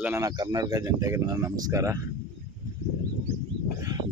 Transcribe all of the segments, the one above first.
ಎಲ್ಲ ನನ್ನ ಕರ್ನಾಟಕ ಜನತೆಗೆ ನನ್ನ ನಮಸ್ಕಾರ.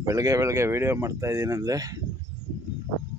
ಬೆಳಗ್ಗೆ ವೀಡಿಯೋ ಮಾಡ್ತಾಯಿದ್ದೀನಿ ಅಂದರೆ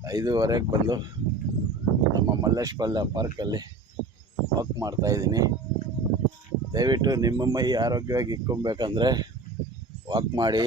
5:15ಕ್ಕೆ ಬಂದು ನಮ್ಮ ಮಲ್ಲೇಶ್ಪಾಳ್ಯ ಪಾರ್ಕಲ್ಲಿ ವಾಕ್ ಮಾಡ್ತಾಯಿದ್ದೀನಿ. ದಯವಿಟ್ಟು ನಿಮ್ಮ ಮೈ ಆರೋಗ್ಯವಾಗಿ ಇಟ್ಕೊಬೇಕಂದ್ರೆ ವಾಕ್ ಮಾಡಿ.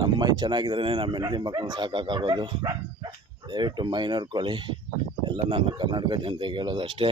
ನಮ್ಮ ಮೈ ಚೆನ್ನಾಗಿದ್ರೇ ನಮ್ಮ ಹೆಂಡತಿ ಮಕ್ಕಳನ್ನ ಸಾಕೋಕ್ಕಾಗೋದು. ದಯವಿಟ್ಟು ಮೈ ನೋಡ್ಕೊಳ್ಳಿ. ಎಲ್ಲ ನನ್ನ ಕರ್ನಾಟಕ ಜನತೆಗೆ ಹೇಳೋದು ಅಷ್ಟೇ,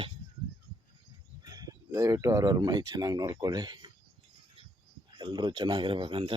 ದಯವಿಟ್ಟು ಅವ್ರವ್ರ ಮೈ ಚೆನ್ನಾಗಿ ನೋಡ್ಕೊಳ್ಳಿ. ಎಲ್ಲರೂ ಚೆನ್ನಾಗಿರ್ಬೇಕಂತ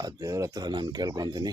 ಆ ದೇವ್ರ ಹತ್ರ ನಾನು ಕೇಳ್ಕೊತೀನಿ.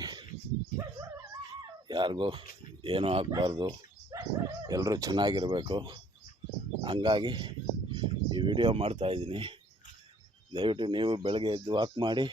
ಯಾರಿಗೂ ಏನೂ ಆಗಬಾರ್ದು, ಎಲ್ಲರೂ ಚೆನ್ನಾಗಿರಬೇಕು. ಹಂಗಾಗಿ ಈ ವಿಡಿಯೋ ಮಾಡ್ತಾಯಿದ್ದೀನಿ. ದಯವಿಟ್ಟು ನೀವು ಬೆಳಗ್ಗೆ ಎದ್ದು ವಾಕ್ ಮಾಡಿ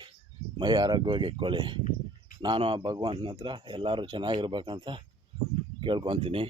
ಮೈ ಆರೋಗ್ಯವಾಗಿ ಇಟ್ಕೊಳ್ಳಿ. ನಾನು ಆ ಭಗವಂತನ ಹತ್ರ ಎಲ್ಲರೂ ಚೆನ್ನಾಗಿರ್ಬೇಕಂತ ಕೇಳ್ಕೊತೀನಿ.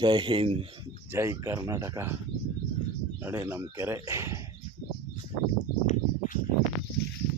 ಜೈ ಹಿಂದ್, ಜೈ ಕರ್ನಾಟಕ. ನೋಡಿ ನಮ್ಮ ಕೆರೆ.